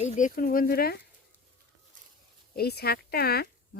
এই দেখুন বন্ধুরা, এই শাকটা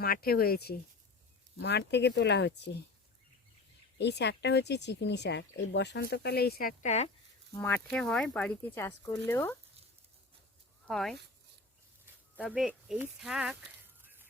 মাঠে হয়েছে, মাঠ থেকে তোলা হচ্ছে। এই শাকটা হচ্ছে চিকনি শাক। এই বসন্তকালে এই শাকটা মাঠে হয়, বাড়িতে চাষ করলেও হয়। তবে এই শাক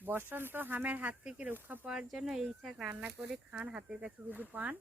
বসন্ত হামের হাত থেকে রক্ষা পাওয়ার জন্য এই শাক রান্না করে খান, হাতের কাছে যদি পান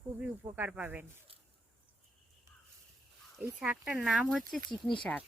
খুবই উপকার পাবেন। এই শাকটার নাম হচ্ছে চিকনি শাক।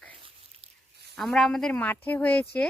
আমরা আমাদের মাঠে হয়েছে,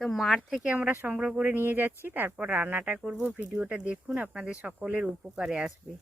তো মাঠ থেকে আমরা সংগ্রহ করে নিয়ে যাচ্ছি, তারপর রান্নাটা করব। ভিডিওটা দেখুন, আপনাদের সকলের উপকারে আসবে।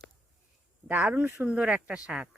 দারুণ সুন্দর একটা শাক।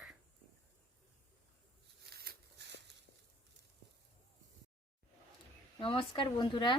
নমস্কার বন্ধুরা,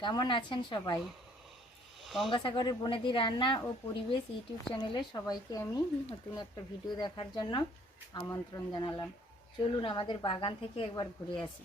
কেমন আছেন সবাই? গঙ্গাসাগরের বনেদি রান্না ও পরিবেশ ইউটিউব চ্যানেলে সবাইকে আমি নতুন একটা ভিডিও দেখার জন্য আমন্ত্রণ জানালাম। চলুন আমাদের বাগান থেকে একবার ঘুরে আসি।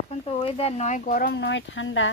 এখন তো ওয়েদার নয় গরম নয় ঠান্ডা,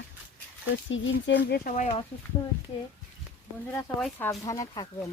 তো সিজন চেঞ্জে সবাই অসুস্থ হচ্ছে। বন্ধুরা সবাই সাবধানে থাকবেন।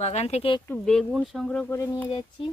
বাগান থেকে একটু বেগুন সংগ্রহ করে নিয়ে যাচ্ছি।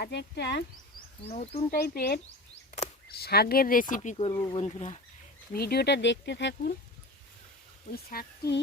আজ একটা নতুন টাইপের শাকের রেসিপি করব বন্ধুরা, ভিডিওটা দেখতে থাকুন। এই শাকটি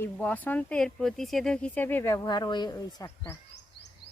এই বসন্তের প্রতিষেধক হিসেবে ব্যবহার হয় ওই শাকটা,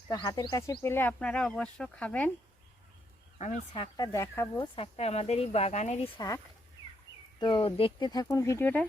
তো হাতের কাছে পেলে আপনারা অবশ্য খাবেন। আমি শাকটা দেখাবো, শাকটা আমাদের এই বাগানেরই শাক, তো দেখতে থাকুন ভিডিওটা।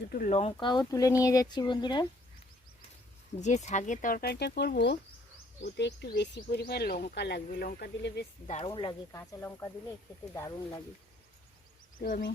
দুটো লঙ্কাও তুলে নিয়ে যাচ্ছি বন্ধুরা। যে শাকের তরকারিটা করব ওতে একটু বেশি পরিমাণ লঙ্কা লাগবে, লঙ্কা দিলে বেশ দারুণ লাগে, কাঁচা লঙ্কা দিলে খেতে দারুণ লাগে। তো আমি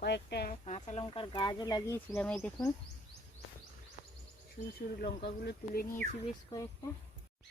কয়েকটা কাঁচা লঙ্কার গাছও লাগিয়েছিলাম। এই দেখুন সরু সরু লঙ্কাগুলো তুলে নিয়েছি বেশ কয়েকটা।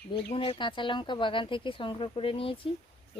বেগুনের কাঁচা লঙ্কা বাগান থেকে সংগ্রহ করে নিয়েছি।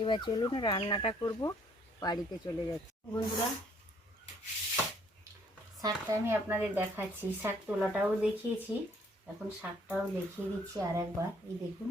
এবার চলুন রান্নাটা করব, বাড়িতে চলে যাচ্ছি। বন্ধুরা শাকটা আমি আপনাদের দেখাচ্ছি, শাক তোলাটাও দেখিয়েছি, এখন শাকটাও দেখিয়ে দিচ্ছি আর একবার। এই দেখুন,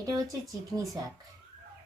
এটা হচ্ছে চিকনি শাক।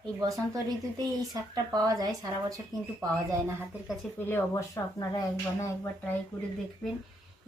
এই বসন্ত ঋতুতেই এই শাকটা পাওয়া যায়, সারা বছর কিন্তু পাওয়া যায় না। হাতের কাছে পেলে অবশ্য আপনারা একবার না একবার ট্রাই করে দেখবেন।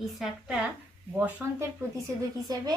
এই শাকটা বসন্তের প্রতিষেধক হিসেবে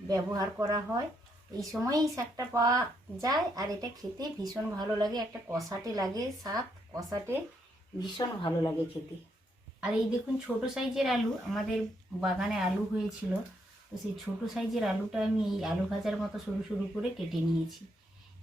ব্যবহার করা হয়। এই সময় এই শাকটা পাওয়া যায়, আর এটা খেতে ভীষণ ভালো লাগে। একটা কষাটে লাগে, শাক কষাটে ভীষণ ভালো লাগে খেতে। আর এই দেখুন ছোট সাইজের আলু, আমাদের বাগানে আলু হয়েছিল, তো সেই ছোট সাইজের আলুটা আমি এই আলু ভাজার মতো সরু সরু করে কেটে নিয়েছি।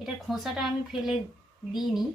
এটা খোসাটা আমি ফেলে দিইনি,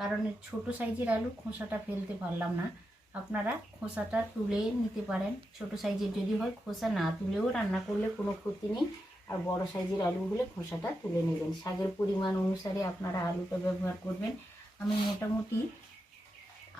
কারণ ছোট সাইজের আলু খোসাটা ফেলতে পারলাম না। আপনারা খোসাটা তুলে নিতে পারেন, ছোট সাইজের যদি হয় খোসা না তুলেও রান্না করলে কোনো ক্ষতি নেই। আর বড় সাইজের আলু হলে খোসাটা তুলে নেবেন। শাকের পরিমাণ অনুসারে আপনারা আলুটা ব্যবহার করবেন। আমি মোটামুটি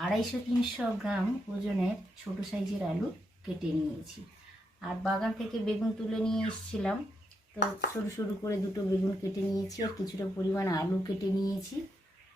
250-300 গ্রাম ওজনের ছোট সাইজের আলু কেটে নিয়েছি। আর বাগান থেকে বেগুন তুলে নিয়ে এসেছিলাম, তো সরু সরু করে দুটো বেগুন কেটে নিয়েছি, আর কিছুটা পরিমাণ আলু কেটে নিয়েছি।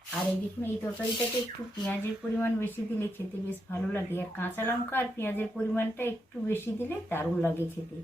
আর এই দেখুন, এই তরকারিটাতে একটু পেঁয়াজের পরিমাণ বেশি দিলে খেতে বেশ ভালো লাগে, আর কাঁচা লঙ্কা আর পেঁয়াজের পরিমাণটা একটু বেশি দিলে দারুণ লাগে খেতে।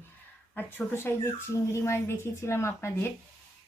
আর ছোট সাইজের চিংড়ি মাছ দেখিয়েছিলাম আপনাদের,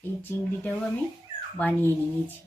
এই চিংড়িটাও আমি বানিয়ে নিয়েছি।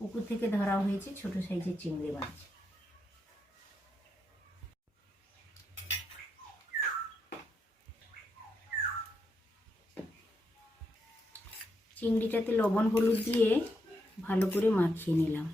পুকুর থেকে ধরা হয়েছে ছোট সাইজের চিংড়ি মাছ। চিংড়িটাতে লবণ হলুদ দিয়ে ভালো করে মাখিয়ে নিলাম।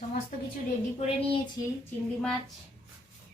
সমস্ত কিছু রেডি করে নিয়েছি, চিংড়ি মাছ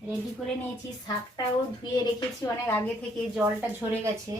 রেডি করে নিয়েছি, শাকটাও ধুয়ে রেখেছি অনেক আগে থেকে, জলটা ঝরে গেছে।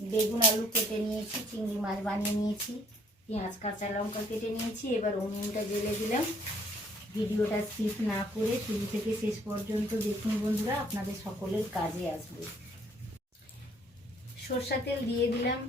বেগুন আলু কেটে নিয়েছি, চিংড়ি মাছ বানিয়ে নিয়েছি, পেঁয়াজ কাঁচা লঙ্কা কেটে নিয়েছি। এবার উনুনটা জ্বেলে দিলাম। ভিডিওটা স্কিপ না করে শুরু থেকে শেষ পর্যন্ত দেখুন বন্ধুরা, আপনাদের সকলের কাজে আসবে। সরষা তেল দিয়ে দিলাম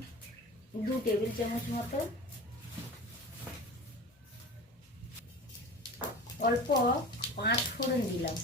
2 টেবিল চামচ মতো। অল্প 5 ফোড়ন দিলাম।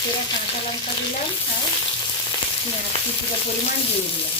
সেরা কাঁচা লঙ্কা দিলাম আর পেঁয়াজ কিছুটা পরিমাণ দিয়ে দিলাম।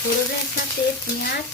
ফোড়নের সাথে পেঁয়াজ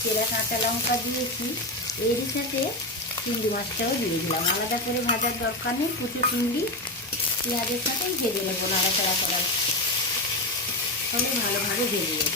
সেরা কাঁচা লঙ্কা দিয়েছি, এরই সাথে চিংড়ি মাছটাও দিয়ে দিলাম। আলাদা করে ভাজার দরকার নেই, কুচো চিংড়ি পেঁয়াজের সাথেই ভেজে নেবো, নাড়াচাড়া করার ফলে ভালোভাবে ভেজে নেব।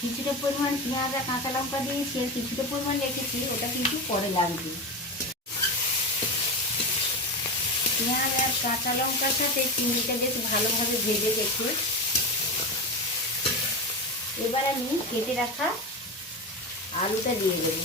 কিছুটা পরিমাণ পেঁয়াজ আর কাঁচা লঙ্কা দিয়েছি, আর কিছুটা পরিমাণ রেখেছি, ওটা কিন্তু পরে লাগবে। পেঁয়াজ আর কাঁচা লঙ্কার সাথে চিংড়িটা বেশ ভালোভাবে ভেজে রেখে এবার আমি কেটে রাখা আলুটা দিয়ে দেব।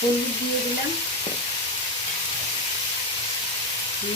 হলুদ দিয়ে দিলাম,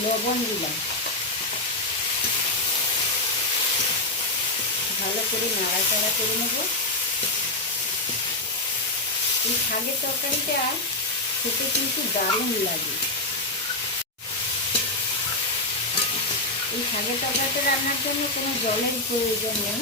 লবণ দিলাম, ভালো করে নাড়াচাড়া করে নেব। এই শাকের তরকারিটা খেতে কিন্তু দারুণ লাগে। এই শাকের তরকারিটা রান্নার জন্য কোনো জলের প্রয়োজন নেই।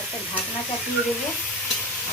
একটা ঢাকনা চাপিয়ে দেবো,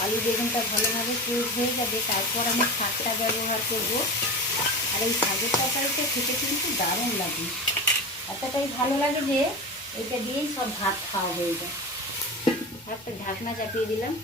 আলু বেগুনটা ভালোভাবে কুক হয়ে যাবে, তারপর আমি শাকটা ব্যবহার করব। আর এই শাকের তরকারিটা খেতে কিন্তু দারুণ লাগে, এতটাই ভালো লাগে যে এটা দিয়েই সব ভাত খাওয়া হয়ে যায়। একটা ঢাকনা চাপিয়ে দিলাম।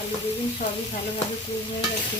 আলু বেগুন সবই ভালোভাবে কুক হয়ে গেছে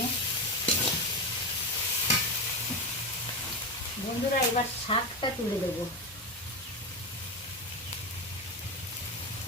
বন্ধুরা। এবার শাকটা তুলে দেব।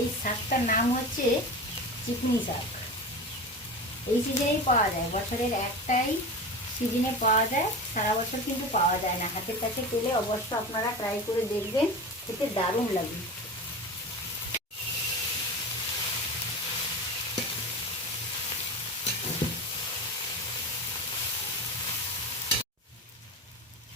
এই শাকটার নাম হচ্ছে চিকনি শাক। এই সিজনেই পাওয়া যায়, বছরের একটাই সিজনে পাওয়া যায়, সারা বছর কিন্তু পাওয়া যায় না। হাতের কাছে পেলে অবশ্য আপনারা ট্রাই করে দেখবেন, খেতে দারুণ লাগে।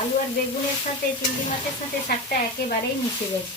আলু আর বেগুনের সাথে চিংড়ি মাছের সাথে শাকটা একেবারেই মিশে গেছে।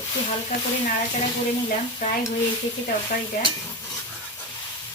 একটু হালকা করে নাড়াচাড়া করে নিলাম, প্রায় হয়ে এসেছে তরকারিটা।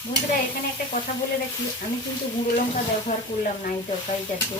বন্ধুরা এখানে একটা কথা বলে রাখি, আমি কিন্তু গুঁড়ো লঙ্কা ব্যবহার করলাম না এই তরকারিটাতে।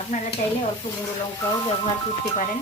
আপনারা চাইলে অল্প গুঁড়ো লঙ্কাও ব্যবহার করতে পারেন।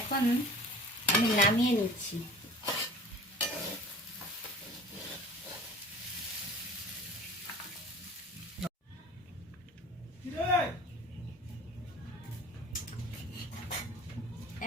এখন আমি নামিয়ে নিচ্ছি।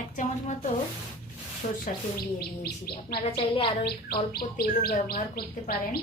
এক চামচ মতো সরষা তেল দিয়ে দিয়েছি, আপনারা চাইলে আরও অল্প তেলও ব্যবহার করতে পারেন।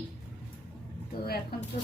তো এখন তো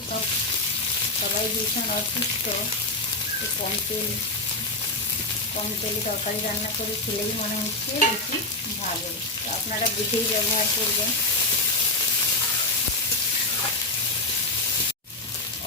সবাই ভীষণ অসুস্থ, তো কম তেলে তরকারি রান্না করে খেলেই মনে হচ্ছে বেশি ভালো। তো আপনারা বুঝেই ব্যবহার করবেন।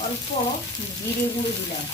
অল্প জিরে গুঁড়ো দিলাম,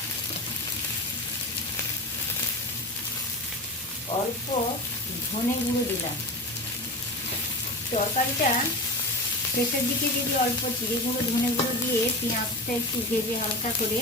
অল্প ধনে গুঁড়ো দিলাম। তরকারিটা শেষের দিকে যদি অল্প জিরে গুঁড়ো ধনে গুঁড়ো দিয়ে পেঁয়াজটা একটু ভেজে হালকা করে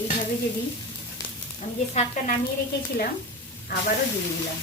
এইভাবে যদি আমি যে শাকটা নামিয়ে রেখেছিলাম আবারও দিয়ে দিলাম,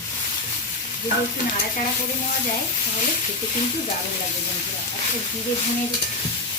যদি একটু নাড়াচাড়া করে নেওয়া যায় তাহলে খেতে কিন্তু দারুণ লাগে বন্ধুরা। একটা জিরে ধনের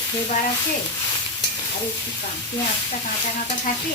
ফ্লেভার আছে আর একটু পেঁয়াজটা কাঁচা কাঁচা থাকে,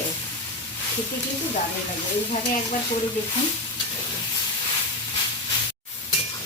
খেতে কিন্তু দারুণ লাগে। এইভাবে একবার করে দেখুন।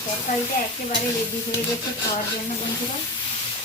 তরকারিটা একেবারে রেডি হয়ে গেছে খাওয়ার জন্য বন্ধুরা।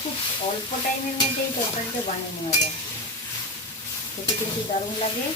খুব অল্প টাইমের মধ্যে এই তরকারিটা বানিয়ে নেওয়া যায়। খেতে কিন্তু দারুণ লাগে।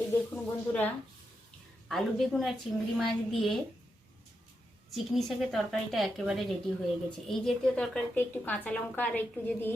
এই দেখুন বন্ধুরা, আলু বেগুন আর চিংড়ি মাছ দিয়ে চিকনি শাকের তরকারিটা একেবারে রেডি হয়ে গেছে। এই জাতীয় তরকারিতে একটু কাঁচা লঙ্কা আর একটু যদি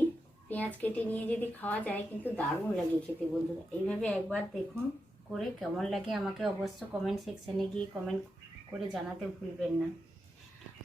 পেঁয়াজ কেটে নিয়ে যদি খাওয়া যায় কিন্তু দারুণ লাগে খেতে বন্ধুরা। এইভাবে একবার দেখুন করে কেমন লাগে আমাকে অবশ্য কমেন্ট সেকশানে গিয়ে কমেন্ট করে জানাতে ভুলবেন না।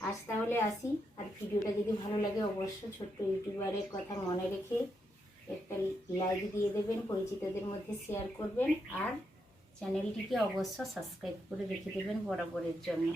আজ তাহলে আসি, আর ভিডিওটা যদি ভালো লাগে অবশ্য ছোট্ট ইউটিউবারের কথা মনে রেখে একটা লাইক দিয়ে দেবেন, পরিচিতদের মধ্যে শেয়ার করবেন, আর চ্যানেলটিকে অবশ্য সাবস্ক্রাইব করে রেখে দেবেন বরাবরের জন্য।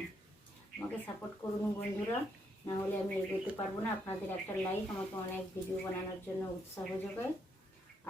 আমাকে সাপোর্ট করুন বন্ধুরা, না হলে আমি এগোতে পারবো না। আপনাদের একটা লাইক আমাকে অনেক ভিডিও বানানোর জন্য উৎসাহ যোগায়।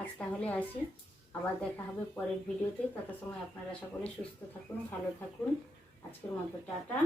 আজ তাহলে আসি, আবার দেখা হবে পরের ভিডিওতে। তত সময় আপনারা সকলে সুস্থ থাকুন, ভালো থাকুন। আজকের মতো টাটা,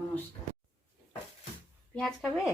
নমস্কার। পেঁয়াজ খাবে?